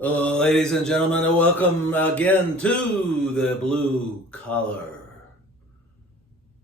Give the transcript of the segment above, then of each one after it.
Ladies and gentlemen, welcome again to the Blue Collar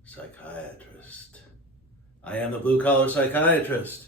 Psychiatrist. I am the Blue Collar Psychiatrist.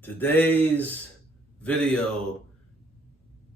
Today's video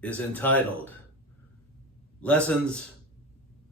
is entitled Lessons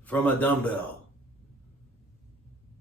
from a Dumbbell.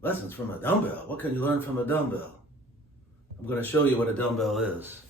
Lessons from a dumbbell? What can you learn from a dumbbell? I'm going to show you what a dumbbell is.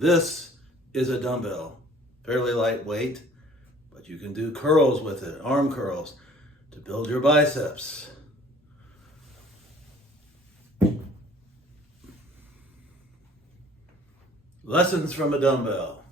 This is a dumbbell, fairly lightweight, but you can do curls with it, arm curls, to build your biceps. Lessons from a dumbbell.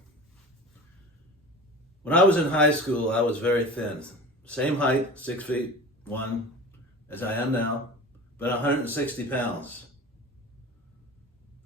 When I was in high school, I was very thin. Same height, 6'1", as I am now, but 160 pounds.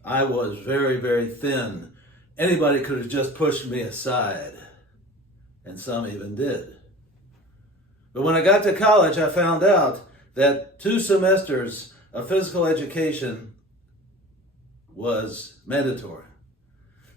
I was very, very thin. Anybody could have just pushed me aside, and some even did. But when I got to college, I found out that 2 semesters of physical education was mandatory.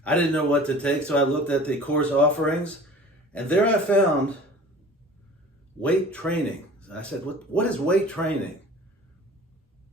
I didn't know what to take, so I looked at the course offerings, and there I found weight training. I said, what is weight training?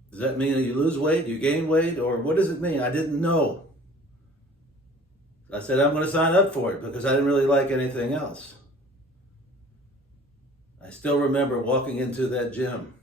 Does that mean that you lose weight, you gain weight, or what does it mean? I didn't know. I said, I'm going to sign up for it because I didn't really like anything else. I still remember walking into that gym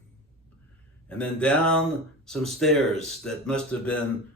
and then down some stairs that must have been,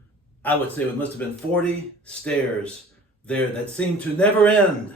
I would say it must have been 40 stairs there that seemed to never end.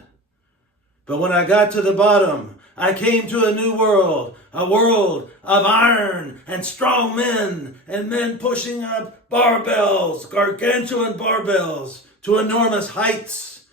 But when I got to the bottom, I came to a new world, a world of iron and strong men and men pushing up barbells, gargantuan barbells, to enormous heights.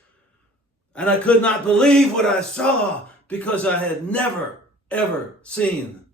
And I could not believe what I saw because I had never, ever seen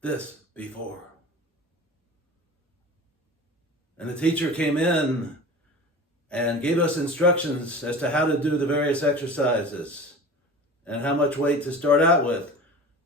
this before. And the teacher came in and gave us instructions as to how to do the various exercises and how much weight to start out with.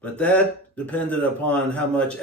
But that depended upon how much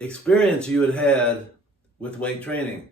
experience you had had with weight training.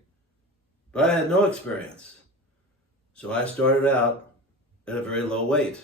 But I had no experience. So I started out at a very low weight.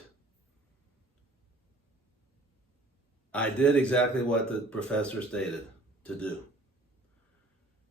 I did exactly what the professor stated to do.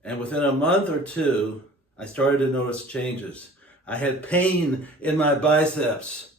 And within a month or two, I started to notice changes. I had pain in my biceps.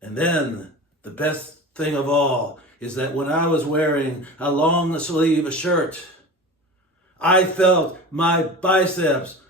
And then the best thing of all is that when I was wearing a long sleeve shirt, I felt my biceps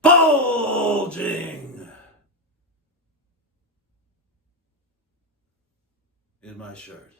bulging in my shirt.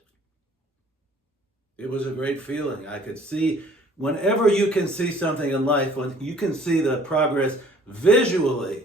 It was a great feeling. I could see, whenever you can see something in life, when you can see the progress visually,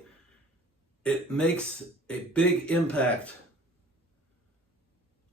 it makes a big impact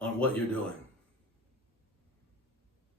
on what you're doing.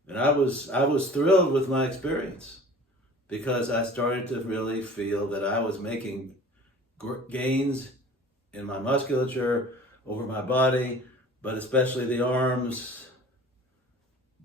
And I was thrilled with my experience because I started to really feel that I was making gains in my musculature, over my body, but especially the arms,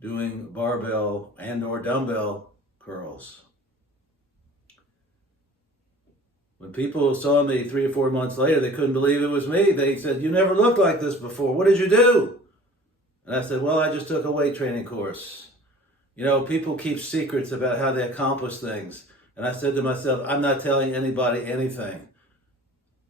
doing barbell and or dumbbell curls. When people saw me 3 or 4 months later, they couldn't believe it was me. They said, "You never looked like this before. What did you do?" And I said, "Well, I just took a weight training course." You know, people keep secrets about how they accomplish things. And I said to myself, I'm not telling anybody anything.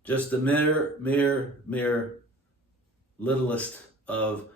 Just the mere littlest of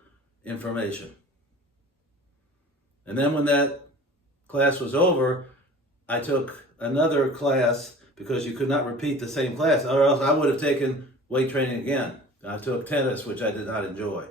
information. And then when that class was over, I took another class because you could not repeat the same class, or else I would have taken weight training again. I took tennis, which I did not enjoy.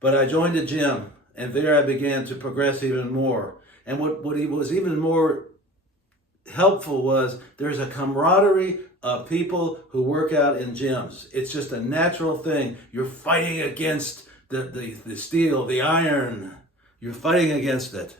But I joined a gym. And there I began to progress even more. And what was even more helpful was there's a camaraderie of people who work out in gyms. It's just a natural thing. You're fighting against the steel, the iron. You're fighting against it.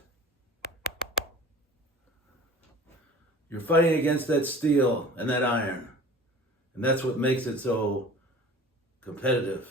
You're fighting against that steel and that iron. And that's what makes it so competitive.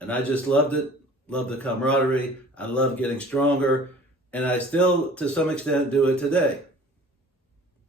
And I just loved it. Love the camaraderie. I love getting stronger. And I still, to some extent, do it today.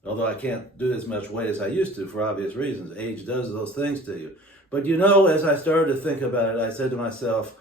although I can't do as much weight as I used to for obvious reasons. Age does those things to you. But you know, as I started to think about it, I said to myself,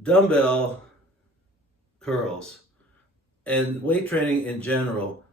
dumbbell curls and weight training in general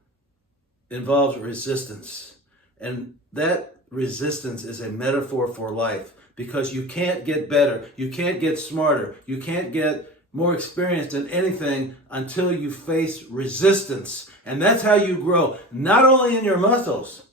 involves resistance. And that resistance is a metaphor for life, because you can't get better, you can't get smarter, you can't get more experienced in anything until you face resistance. And that's how you grow, not only in your muscles,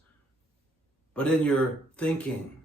but in your thinking.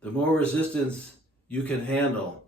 The more resistance you can handle,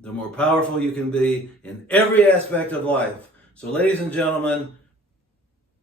the more powerful you can be in every aspect of life. So ladies and gentlemen,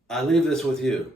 I leave this with you.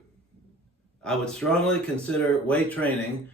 I would strongly consider weight training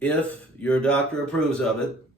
if your doctor approves of it,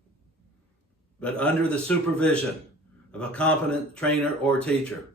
but under the supervision of a competent trainer or teacher.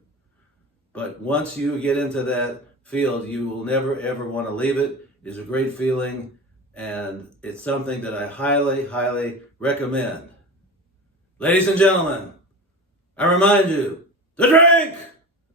But once you get into that field, you will never ever want to leave it. It's a great feeling, and it's something that I highly, highly recommend. Ladies and gentlemen, I remind you to drink!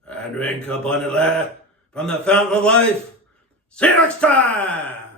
I drink abundantly from the fountain of life. See you next time!